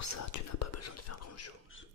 pour ça, tu n'as pas besoin de faire grand-chose.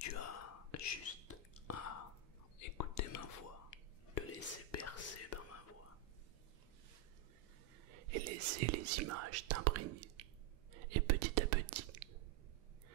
Tu as juste à écouter ma voix, te laisser bercer par ma voix et laisser les images t'imprégner. Et petit à petit,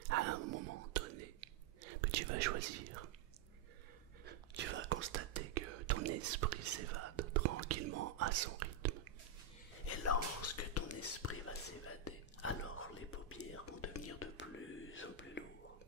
à un moment donné que tu vas choisir, tu vas constater que ton esprit s'évade tranquillement à son rythme. Et lorsque ton esprit va s'évader, alors les paupières vont devenir de plus en plus lourdes.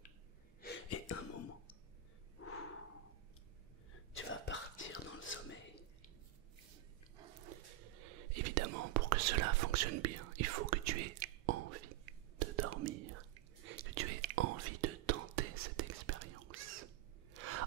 Et un moment, tu vas partir dans le sommeil. Évidemment, pour que cela fonctionne bien, il faut que tu aies envie de dormir, que tu aies envie de tenter cette expérience.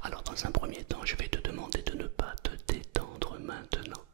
Alors dans un premier temps, je vais te demander de ne pas te détendre maintenant,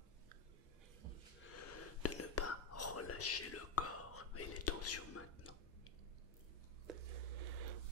de ne pas relâcher le corps et les tensions maintenant.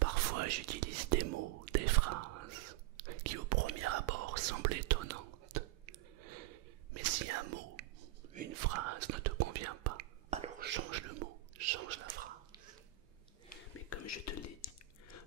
Parfois j'utilise des mots, des phrases qui au premier abord semblent étonnantes. Mais si un mot, une phrase ne te convient pas, alors change le mot, change la phrase. Mais comme je te l'ai dit,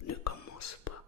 ne commence pas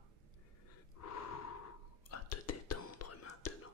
à te détendre maintenant.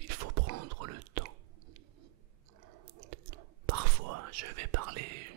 Il faut prendre le temps. Parfois, je vais parler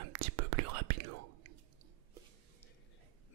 un petit peu plus rapidement.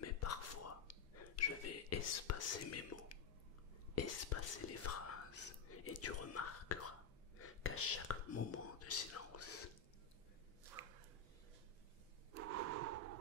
Mais parfois, je vais espacer mes mots, espacer les phrases, et tu remarqueras qu'à chaque moment de silence,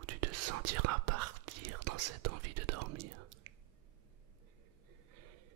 tu te sentiras partir dans cette envie de dormir.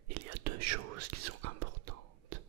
Il y a deux choses qui sont importantes.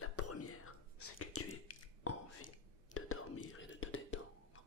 La première, c'est que tu aies envie de dormir et de te détendre.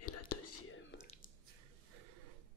Et la deuxième,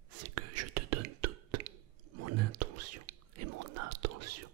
c'est que je te donne toute mon intention et mon attention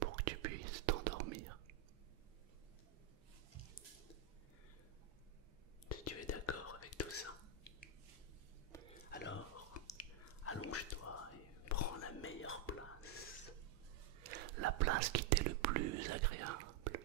pour que tu puisses t'endormir. Si tu es d'accord avec tout ça, alors allonge-toi et prends la meilleure place, la place qui t'est le plus agréable.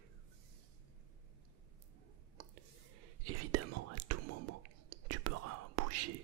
Évidemment, à tout moment, tu pourras bouger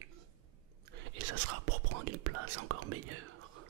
et ça sera pour prendre une place encore meilleure.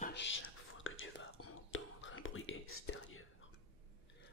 À chaque fois que tu vas entendre un bruit extérieur,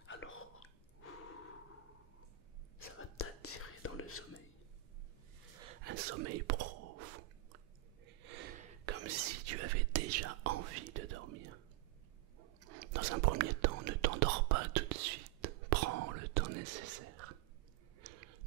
alors ça va t'attirer dans le sommeil. Un sommeil profond, comme si tu avais déjà envie de dormir. Dans un premier temps, ne t'endors pas tout de suite, prends le temps nécessaire.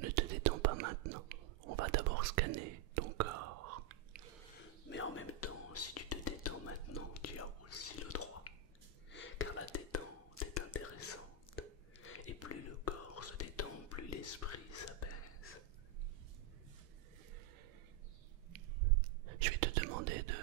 Ne te détends pas maintenant, on va d'abord scanner ton corps. Mais en même temps, si tu te détends maintenant, tu as aussi le droit. Car la détente est intéressante. Et plus le corps se détend, plus l'esprit s'apaise. Je vais te demander de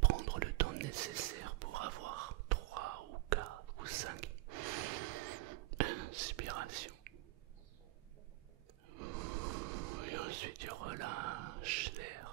prendre le temps nécessaire pour avoir 3 ou 4 ou 5 inspirations. Et ensuite tu relâches l'air.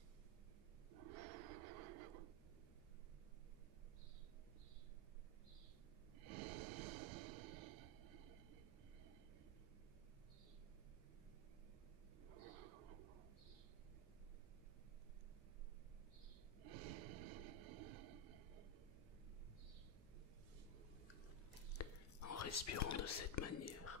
En respirant de cette manière,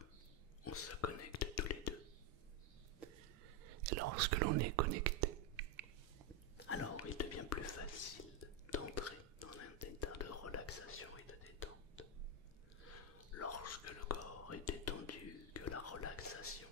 on se connecte tous les deux. Et lorsque l'on est connecté, alors il devient plus facile d'entrer dans un état de relaxation et de détente. Lorsque le corps est détendu, que la relaxation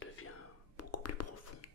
devient beaucoup plus profonde,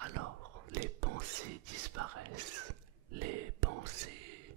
alors les pensées disparaissent, les pensées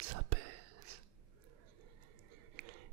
s'apaisent.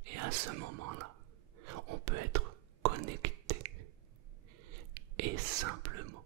Et à ce moment-là, on peut être connecté et simplement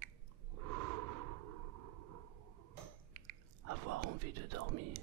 envie de dormir.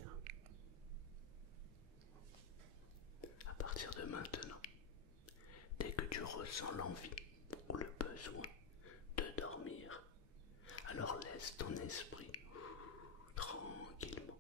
À partir de maintenant, dès que tu ressens l'envie ou le besoin de dormir, alors laisse ton esprit tranquillement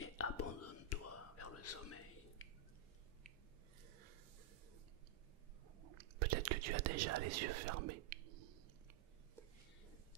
et abandonne-toi vers le sommeil. Peut-être que tu as déjà les yeux fermés.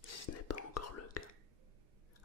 Si ce n'est pas encore le cas,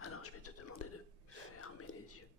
alors je vais te demander de fermer les yeux.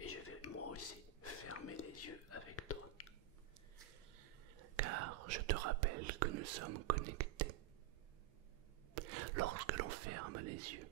Et je vais moi aussi fermer les yeux avec toi. Car je te rappelle que nous sommes connectés. Lorsque l'on ferme les yeux,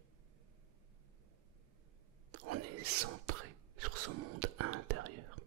on est centré sur son monde intérieur.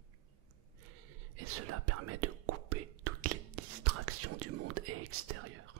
Et cela permet de couper toutes les distractions du monde extérieur.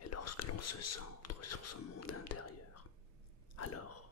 Et lorsque l'on se centre sur son monde intérieur, alors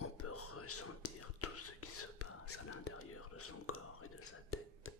on peut ressentir tout ce qui se passe à l'intérieur de son corps et de sa tête.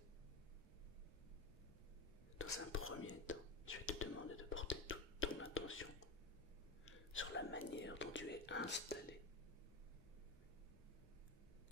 Dans un premier temps, je vais te demander de porter toute ton attention sur la manière dont tu es installé.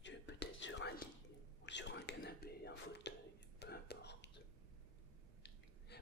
Tu es peut-être sur un lit, ou sur un canapé, un fauteuil, peu importe.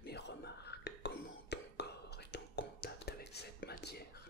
Mais remarque comment ton corps est en contact avec cette matière.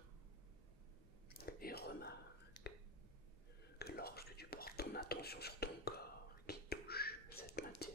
Et remarque que lorsque tu portes ton attention sur ton corps qui touche cette matière,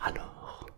alors,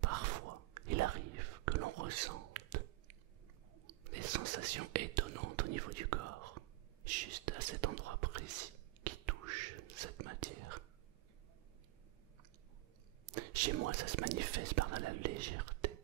parfois, il arrive que l'on ressente des sensations étonnantes au niveau du corps, juste à cet endroit précis qui touche cette matière. Chez moi, ça se manifeste par la légèreté.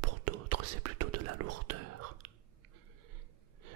Pour d'autres, c'est plutôt de la lourdeur.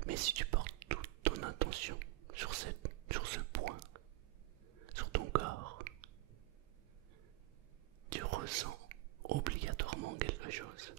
Mais si tu portes toute ton attention sur ce point, sur ton corps, tu ressens obligatoirement quelque chose.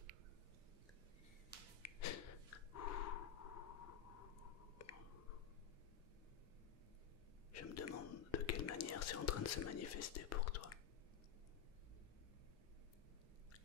Je me demande de quelle manière c'est en train de se manifester pour toi.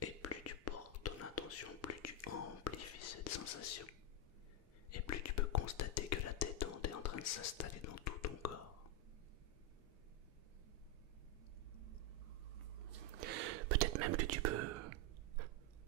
Et plus tu portes ton attention, plus tu amplifies cette sensation. Et plus tu peux constater que la détente est en train de s'installer dans tout ton corps. Peut-être même que tu peux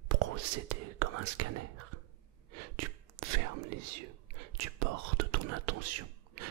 procéder comme un scanner. Tu fermes les yeux, tu portes ton attention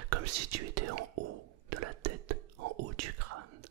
comme si tu étais en haut de la tête, en haut du crâne.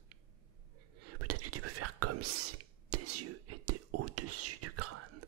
Peut-être que tu peux faire comme si tes yeux étaient au-dessus du crâne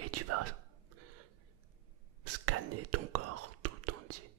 et tu vas scanner ton corps tout entier.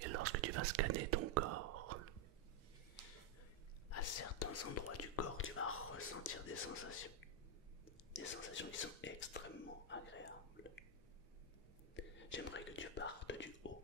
Et lorsque tu vas scanner ton corps, à certains endroits du corps, tu vas ressentir des sensations qui sont extrêmement agréables. J'aimerais que tu partes du haut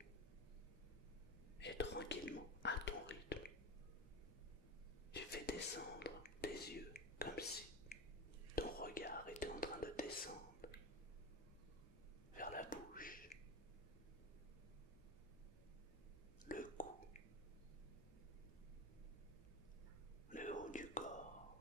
et tranquillement, à ton rythme, tu fais descendre tes yeux comme si ton regard était en train de descendre vers la bouche, le cou, le haut du corps,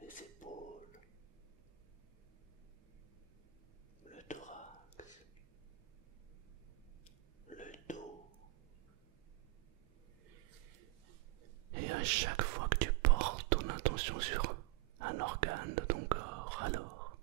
les épaules, le thorax, le dos. Et à chaque fois que tu portes ton attention sur un organe de ton corps, alors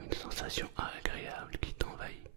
une sensation agréable qui t'envahit.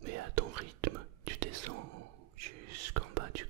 Mais à ton rythme, tu descends jusqu'en bas du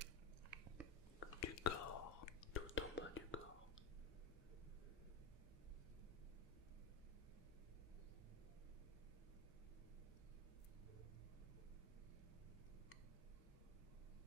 corps, tout en bas du corps.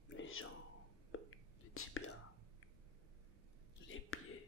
Les jambes, les tibias, les pieds,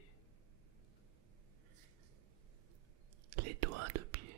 les doigts de pied,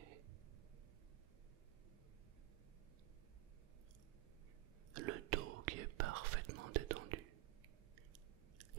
le dos qui est parfaitement détendu,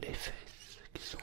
les fesses qui sont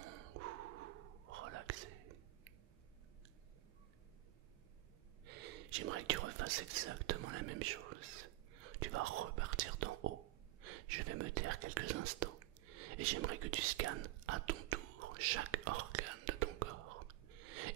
relaxées. J'aimerais que tu refasses exactement la même chose. Tu vas repartir d'en haut. Je vais me taire quelques instants et j'aimerais que tu scannes à ton tour chaque organe de ton corps.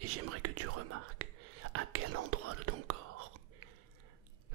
Et j'aimerais que tu remarques à quel endroit de ton corps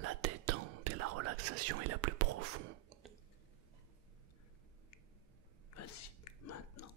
la détente et la relaxation est la plus profonde. Vas-y, maintenant.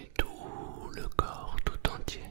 Et tout le corps tout entier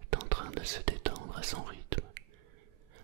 est en train de se détendre à son rythme.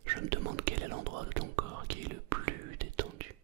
Je me demande quel est l'endroit de ton corps qui est le plus détendu.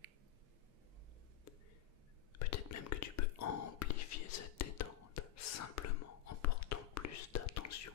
Peut-être même que tu peux amplifier cette détente simplement en portant plus d'attention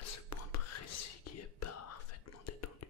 à ce point précis qui est parfaitement détendu.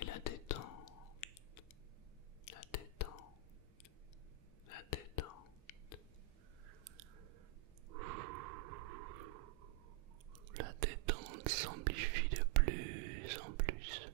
Et la détente, la détente, la détente. La détente s'amplifie de plus en plus.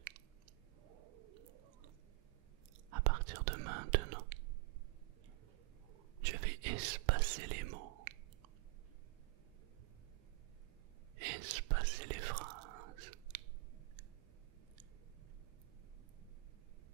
À partir de maintenant, je vais espacer les mots, espacer les phrases.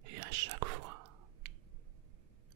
Et à chaque fois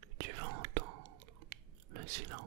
que tu vas entendre le silence,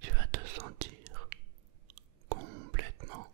tu vas te sentir complètement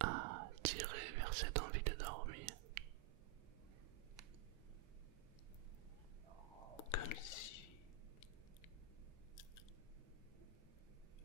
attiré vers cette envie de dormir. Comme si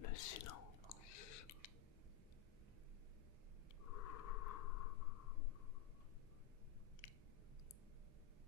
le silence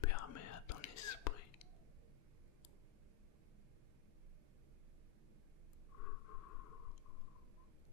permet à ton esprit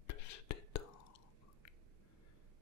de se détendre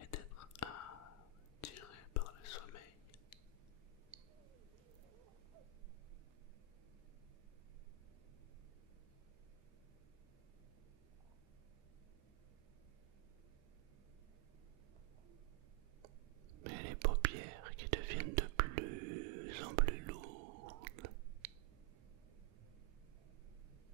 et d'être attiré par le sommeil. Mais les paupières qui deviennent de plus en plus lourdes,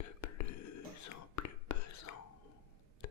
de plus en plus pesantes,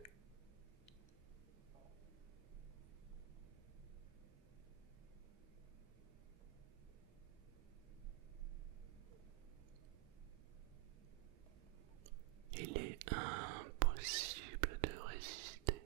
il est impossible de résister.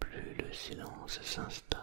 Plus le silence s'installe,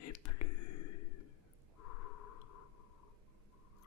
et plus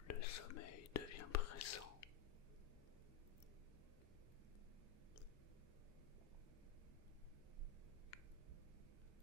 le sommeil devient pressant.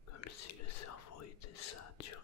Comme si le cerveau était saturé.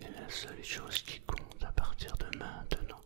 Et la seule chose qui compte à partir de maintenant,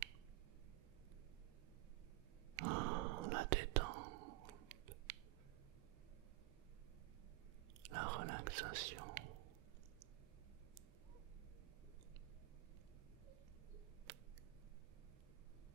la détente, la relaxation,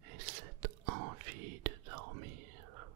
et cette envie de dormir.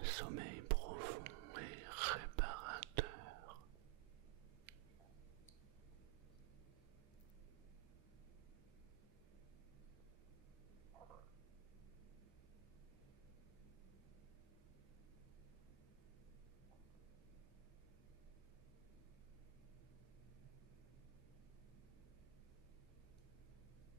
Un sommeil profond et réparateur.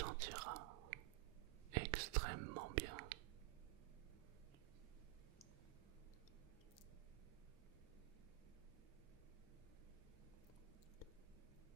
sentiras extrêmement bien.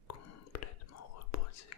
Complètement reposé.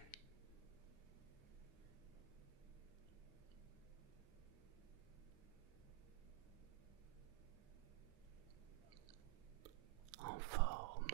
En forme.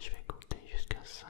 Je vais compter jusqu'à 5.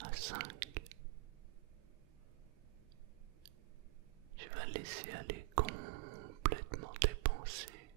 À 5, tu vas laisser aller complètement tes pensées.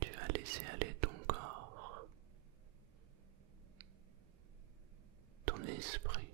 Tu vas laisser aller ton corps, ton esprit.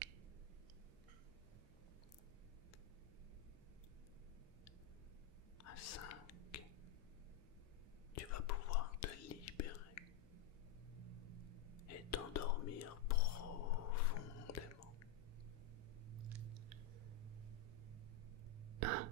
À 5, tu vas pouvoir te libérer et t'endormir profondément. 1,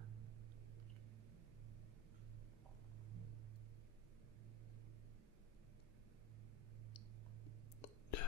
2,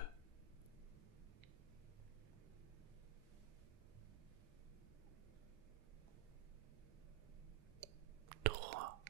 3,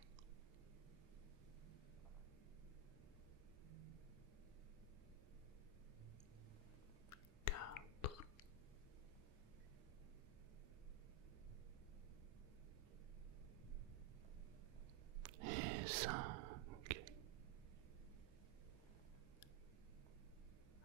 4 et 5.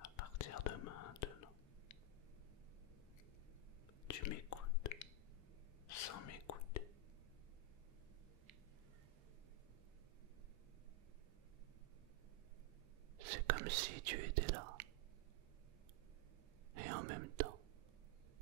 À partir de maintenant, tu m'écoutes sans m'écouter. C'est comme si tu étais là. Et en même temps,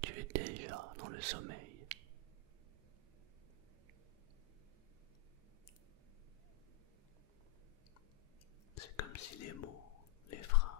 tu es déjà dans le sommeil. C'est comme si les mots, les phrases,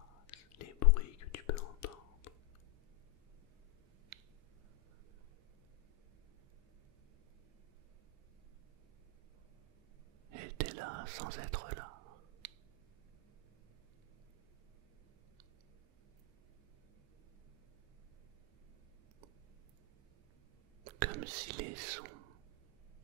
les bruits que tu peux entendre étaient là sans être là. Comme si les sons,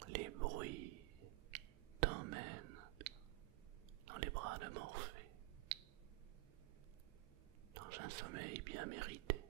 les bruits t'emmènent dans les bras de Morphée, dans un sommeil bien mérité.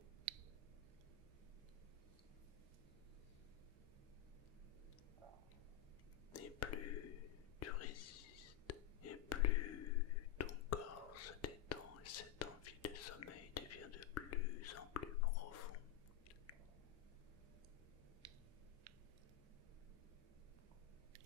Et plus tu résistes, et plus ton corps se détend et cette envie de sommeil devient de plus en plus profonde.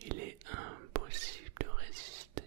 Il est impossible de résister.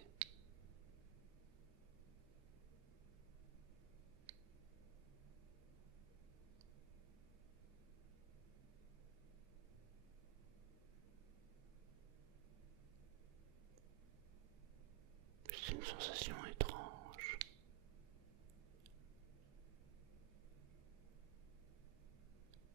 C'est une sensation étrange.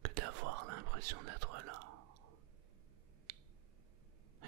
Que d'avoir l'impression d'être là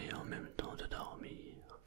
et en même temps de dormir.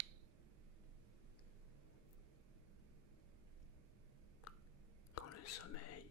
Quand le sommeil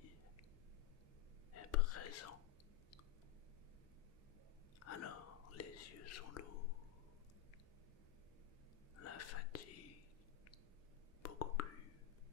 est présent, alors les yeux sont lourds, la fatigue beaucoup plus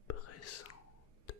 pressante.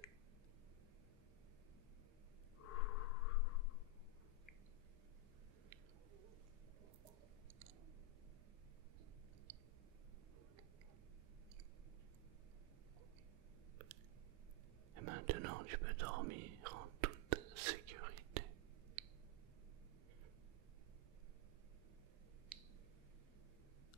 Et maintenant tu peux dormir